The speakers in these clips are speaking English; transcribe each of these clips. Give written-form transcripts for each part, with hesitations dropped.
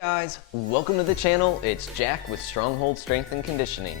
Guys, welcome to the channel. It's Jack with Stronghold Strength and Conditioning.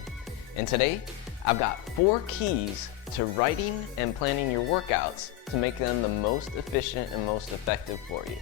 And today, I've got 4 keys to writing and planning your workouts to make them the most efficient and most effective for you.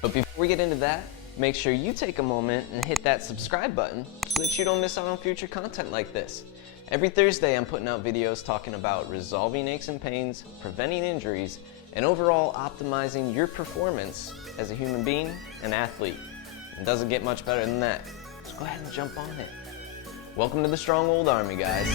But before we get into that, make sure you take a moment and hit that subscribe button so that you don't miss out on future content like this. Every Thursday, I'm putting out videos talking about resolving aches and pains, preventing injuries, and overall optimizing your performance as a human being and athlete. It doesn't get much better than that. So go ahead and jump on it. Welcome to the Stronghold Army, guys.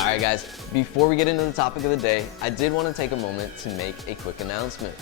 Alright guys, before we get into the topic of the day, I did want to take a moment to make a quick announcement.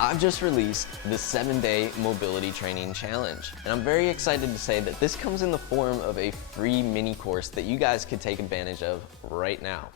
I've just released the 7-day mobility training challenge, and I'm very excited to say that this comes in the form of a free mini course that you guys could take advantage of right now.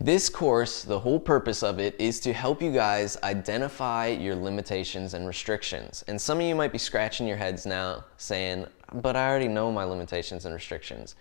This course, the whole purpose of it is to help you guys identify your limitations and restrictions. And some of you might be scratching your heads now saying, but I already know my limitations and restrictions.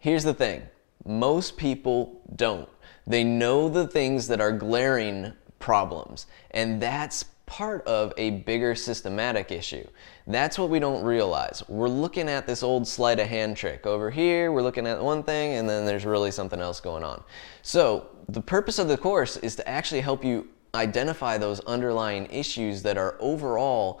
Here's the thing, most people don't. They know the things that are glaring problems, and that's part of a bigger systematic issue. That's what we don't realize. We're looking at this old sleight of hand trick. Over here, we're looking at one thing, and then there's really something else going on. So the purpose of the course is to actually help you identify those underlying issues that are overall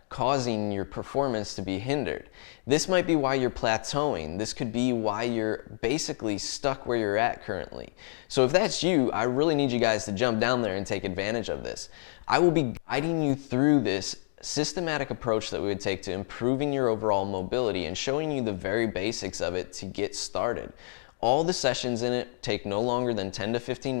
causing your performance to be hindered. This might be why you're plateauing. This could be why you're basically stuck where you're at currently. So if that's you, I really need you guys to jump down there and take advantage of this. I will be guiding you through this systematic approach that we would take to improving your overall mobility and showing you the very basics of it to get started. All the sessions in it take no longer than 10 to 15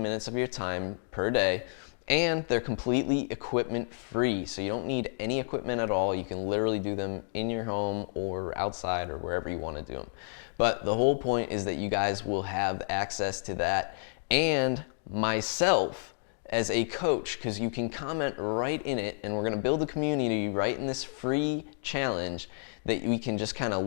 minutes of your time per day, and they're completely equipment free, so you don't need any equipment at all. You can literally do them in your home or outside or wherever you want to do them. But the whole point is that you guys will have access to that and myself as a coach, because you can comment right in it, and we're going to build a community right in this free challenge that we can just kind of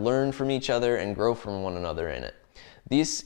learn from each other and grow from one another in it. This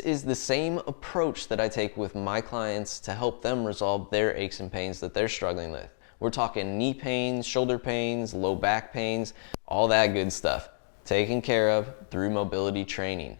is the same approach that I take with my clients to help them resolve their aches and pains that they're struggling with. We're talking knee pains, shoulder pains, low back pains, all that good stuff taken care of through mobility training.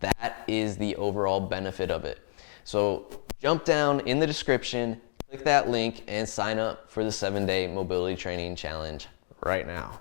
That is the overall benefit of it. So jump down in the description, click that link, and sign up for the 7-day mobility training challenge right now.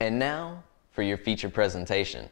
And now for your feature presentation.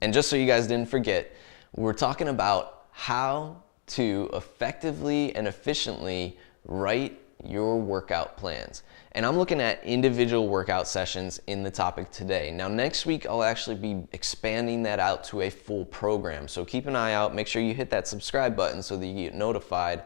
And just so you guys didn't forget, we're talking about how to effectively and efficiently write your workout plans. And I'm looking at individual workout sessions in the topic today. Now next week, I'll actually be expanding that out to a full program. So keep an eye out, make sure you hit that subscribe button so that you get notified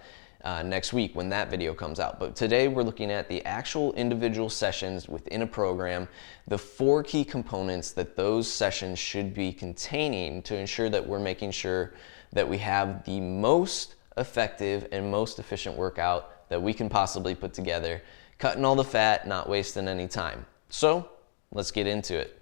next week when that video comes out. But today we're looking at the actual individual sessions within a program, the 4 key components that those sessions should be containing to ensure that we're making sure that we have the most effective and most efficient workout that we can possibly put together, cutting all the fat, not wasting any time. So let's get into it.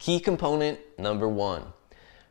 Key component number 1,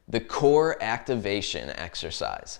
the core activation exercise.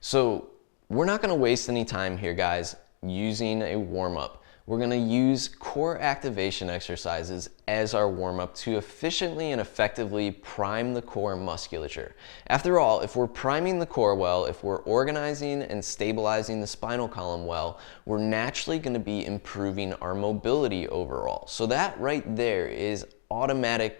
So we're not going to waste any time here, guys, using a warm-up. We're going to use core activation exercises as our warm-up to efficiently and effectively prime the core musculature. After all, if we're priming the core well, if we're organizing and stabilizing the spinal column well, we're naturally going to be improving our mobility overall. So that right there is automatic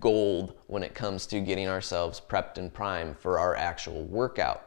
gold when it comes to getting ourselves prepped and primed for our actual workout.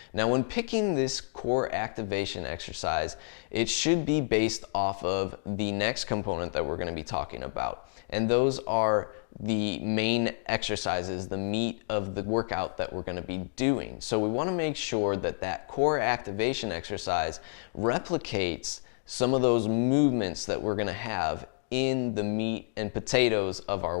Now, when picking this core activation exercise, it should be based off of the next component that we're going to be talking about. And those are the main exercises, the meat of the workout that we're going to be doing. So we want to make sure that that core activation exercise replicates some of those movements that we're going to have in the meat and potatoes of our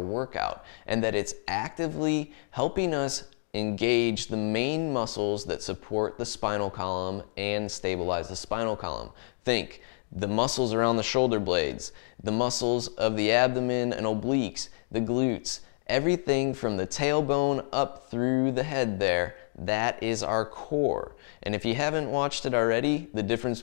workout, and that it's actively helping us engage the main muscles that support the spinal column and stabilize the spinal column. Think the muscles around the shoulder blades, the muscles of the abdomen and obliques, the glutes, everything from the tailbone up through the head there, that is our core. And if you haven't watched it already, the difference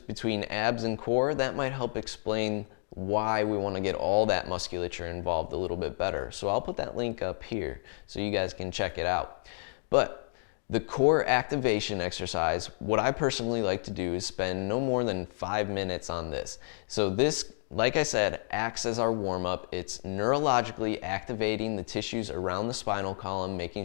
between abs and core, that might help explain why we want to get all that musculature involved a little bit better. So I'll put that link up here so you guys can check it out. But the core activation exercise, what I personally like to do is spend no more than 5 minutes on this. So this, like I said, acts as our warm-up. It's neurologically activating the tissues around the spinal column, making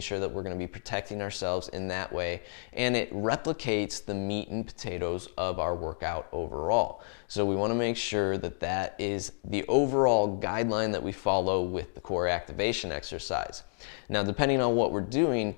sure that we're going to be protecting ourselves in that way, and it replicates the meat and potatoes of our workout overall. So we want to make sure that that is the overall guideline that we follow with the core activation exercise. Now, depending on what we're doing,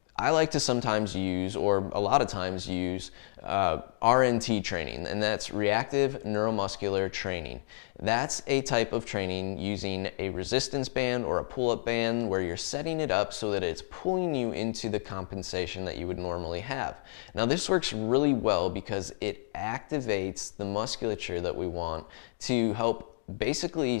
I like to sometimes use, or a lot of times use, RNT training, and that's reactive neuromuscular training. That's a type of training using a resistance band or a pull-up band where you're setting it up so that it's pulling you into the compensation that you would normally have. Now this works really well because it activates the musculature that we want to help basically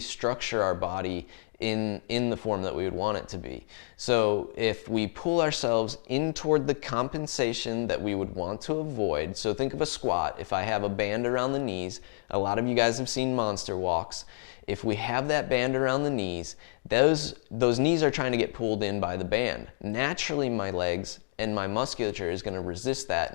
structure our body in the form that we would want it to be. So if we pull ourselves in toward the compensation that we would want to avoid, so think of a squat. If I have a band around the knees, a lot of you guys have seen monster walks. If we have that band around the knees, those knees are trying to get pulled in by the band. Naturally, my legs and my musculature is going to resist that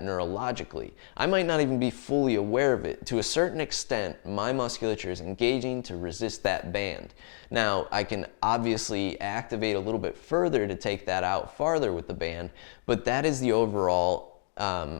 neurologically. I might not even be fully aware of it. To a certain extent, my musculature is engaging to resist that band. Now, I can obviously activate a little bit further to take that out farther with the band, but that is the overall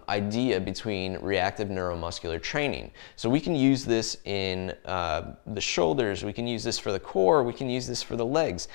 idea between reactive neuromuscular training. So we can use this in the shoulders, we can use this for the core, we can use this for the legs.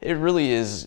It really is,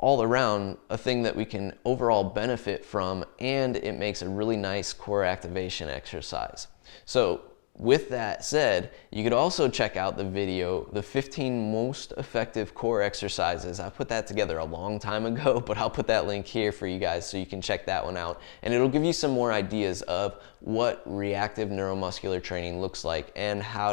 all around a thing that we can overall benefit from, and it makes a really nice core activation exercise. So with that said, you could also check out the video, the 15 most effective core exercises. I put that together a long time ago, but I'll put that link here for you guys so you can check that one out. And it'll give you some more ideas of what reactive neuromuscular training looks like and how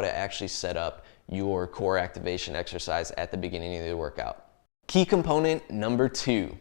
to actually set up your core activation exercise at the beginning of the workout. Key component number 2.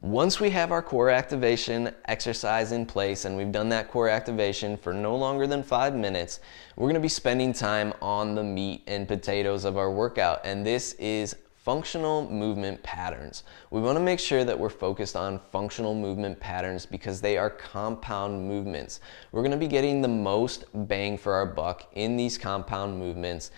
Once we have our core activation exercise in place and we've done that core activation for no longer than 5 minutes, we're going to be spending time on the meat and potatoes of our workout, and this is functional movement patterns. We want to make sure that we're focused on functional movement patterns because they are compound movements. We're going to be getting the most bang for our buck in these compound movements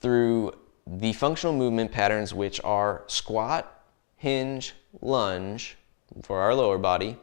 through the functional movement patterns, which are squat, hinge, lunge for our lower body,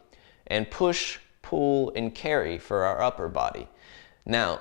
and push, pull, and carry for our upper body. Now,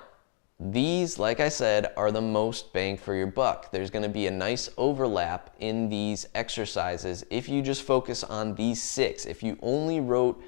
these, like I said, are the most bang for your buck. There's going to be a nice overlap in these exercises if you just focus on these 6. If you only wrote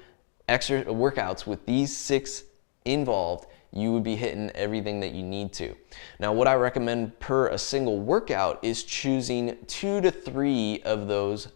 workouts with these 6 involved, you would be hitting everything that you need to. Now, what I recommend per a single workout is choosing 2 to 3 of those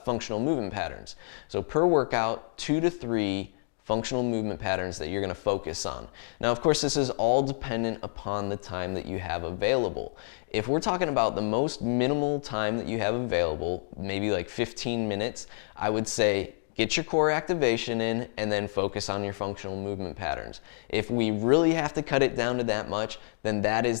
functional movement patterns. So per workout, 2 to 3 functional movement patterns that you're going to focus on. Now, of course, this is all dependent upon the time that you have available. If we're talking about the most minimal time that you have available, maybe like 15 minutes, I would say get your core activation in and then focus on your functional movement patterns. If we really have to cut it down to that much, then that is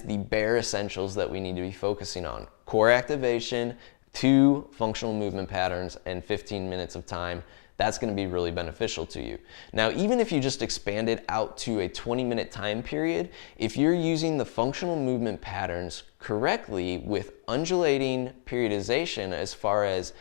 the bare essentials that we need to be focusing on. Core activation, 2 functional movement patterns, and 15 minutes of time. That's going to be really beneficial to you. Now, even if you just expand it out to a 20-minute time period, if you're using the functional movement patterns correctly with undulating periodization as far as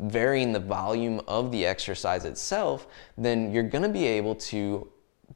varying the volume of the exercise itself, then you're going to be able to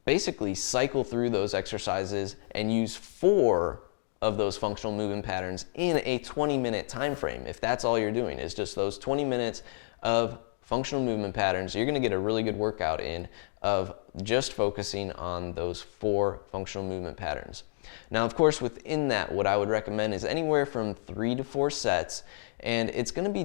basically cycle through those exercises and use 4 of those functional movement patterns in a 20-minute time frame. If that's all you're doing is just those 20 minutes of functional movement patterns, you're going to get a really good workout in of just focusing on those 4 functional movement patterns. Now, of course, within that, what I would recommend is anywhere from 3 to 4 sets, and it's going to be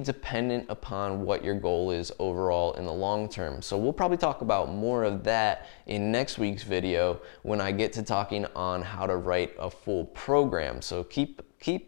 dependent upon what your goal is overall in the long term. So we'll probably talk about more of that in next week's video when I get to talking on how to write a full program. So keep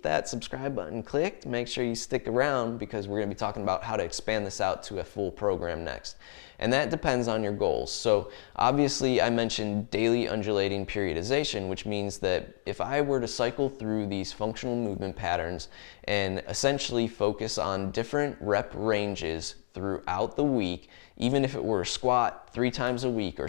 that subscribe button clicked. Make sure you stick around because we're going to be talking about how to expand this out to a full program next. And that depends on your goals. So obviously I mentioned daily undulating periodization, which means that if I were to cycle through these functional movement patterns and essentially focus on different rep ranges throughout the week, even if it were a squat 3 times a week or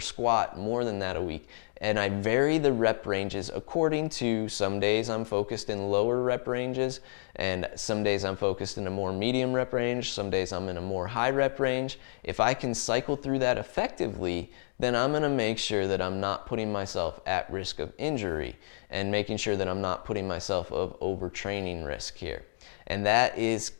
squat more than that a week, and I vary the rep ranges according to some days I'm focused in lower rep ranges, and some days I'm focused in a more medium rep range, some days I'm in a more high rep range. If I can cycle through that effectively, then I'm gonna make sure that I'm not putting myself at risk of injury and making sure that I'm not putting myself of overtraining risk here. And that is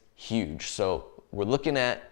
huge. So we're looking at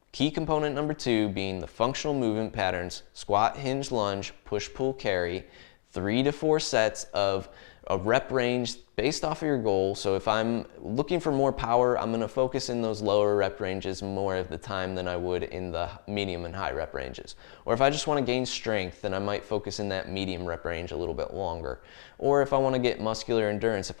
key component number 2 being the functional movement patterns: squat, hinge, lunge, push, pull, carry, 3 to 4 sets of a rep range based off of your goal. So if I'm looking for more power, I'm gonna focus in those lower rep ranges more of the time than I would in the medium and high rep ranges. Or if I just wanna gain strength, then I might focus in that medium rep range a little bit longer. Or if I wanna get muscular endurance, if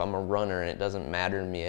I'm a runner and it doesn't matter to me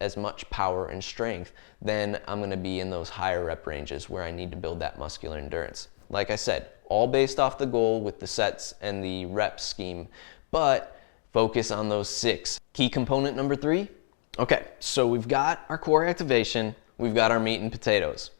as much power and strength, then I'm gonna be in those higher rep ranges where I need to build that muscular endurance. Like I said, all based off the goal with the sets and the rep scheme, but focus on those 6. Key component number 3. Okay, so we've got our core activation, we've got our meat and potatoes.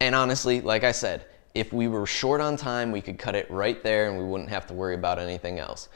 And honestly, like I said, if we were short on time, we could cut it right there and we wouldn't have to worry about anything else.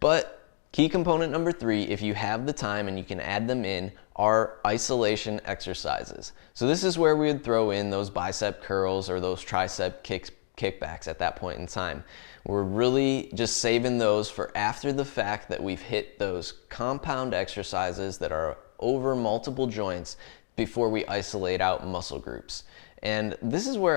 But key component number 3, if you have the time and you can add them in, are isolation exercises. So this is where we would throw in those bicep curls or those tricep kickbacks at that point in time. We're really just saving those for after the fact that we've hit those compound exercises that are over multiple joints before we isolate out muscle groups. And this is where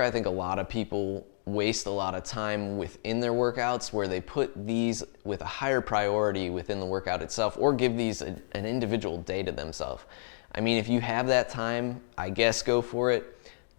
I think a lot of people waste a lot of time within their workouts, where they put these with a higher priority within the workout itself, or give these an individual day to themselves. I mean, if you have that time, I guess go for it.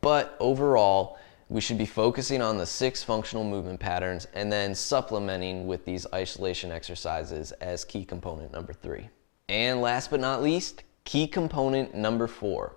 But overall, we should be focusing on the 6 functional movement patterns and then supplementing with these isolation exercises as key component number 3. And last but not least, key component number 4.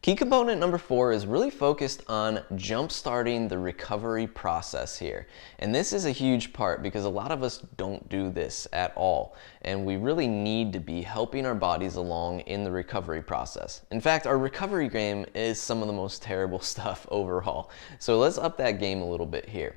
Key component number 4 is really focused on jump-starting the recovery process here. And this is a huge part because a lot of us don't do this at all. And we really need to be helping our bodies along in the recovery process. In fact, our recovery game is some of the most terrible stuff overall. So let's up that game a little bit here.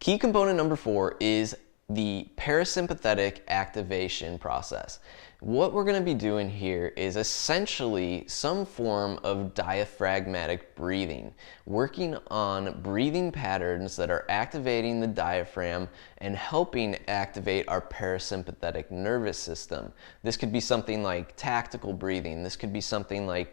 Key component number 4 is the parasympathetic activation process. What we're going to be doing here is essentially some form of diaphragmatic breathing, working on breathing patterns that are activating the diaphragm and helping activate our parasympathetic nervous system. This could be something like tactical breathing. This could be something like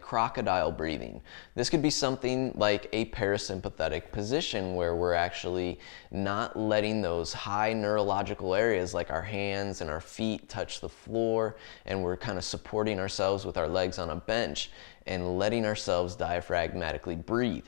crocodile breathing. This could be something like a parasympathetic position where we're actually not letting those high neurological areas like our hands and our feet touch the floor, and we're kind of supporting ourselves with our legs on a bench and letting ourselves diaphragmatically breathe.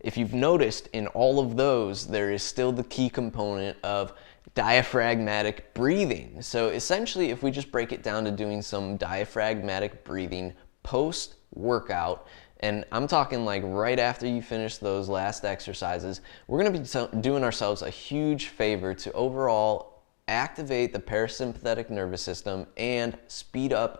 If you've noticed, in all of those, there is still the key component of diaphragmatic breathing. So essentially, if we just break it down to doing some diaphragmatic breathing post-workout, and I'm talking like right after you finish those last exercises, we're going to be doing ourselves a huge favor to overall activate the parasympathetic nervous system and speed up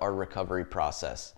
our recovery process.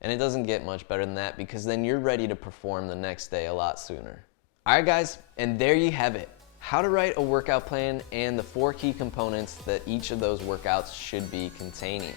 And it doesn't get much better than that, because then you're ready to perform the next day a lot sooner. All right, guys, and there you have it. How to write a workout plan and the 4 key components that each of those workouts should be containing.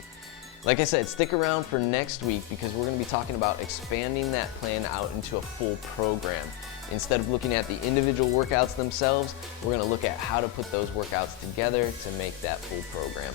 Like I said, stick around for next week, because we're going to be talking about expanding that plan out into a full program. Instead of looking at the individual workouts themselves, we're going to look at how to put those workouts together to make that full program.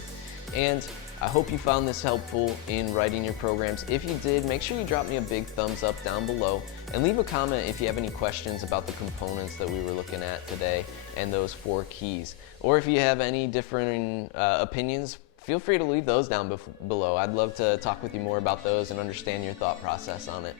And I hope you found this helpful in writing your programs. If you did, make sure you drop me a big thumbs up down below, and leave a comment if you have any questions about the components that we were looking at today and those 4 keys. Or if you have any different opinions, feel free to leave those down below. I'd love to talk with you more about those and understand your thought process on it.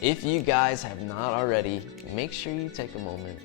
If you guys have not already, make sure you take a moment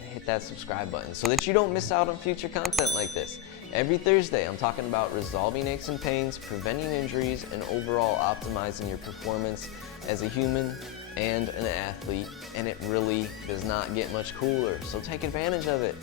and hit that subscribe button so that you don't miss out on future content like this. Every Thursday, I'm talking about resolving aches and pains, preventing injuries, and overall optimizing your performance as a human and an athlete, and it really does not get much cooler, so take advantage of it.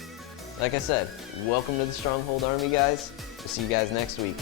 Like I said, welcome to the Stronghold Army, guys. We'll see you guys next week.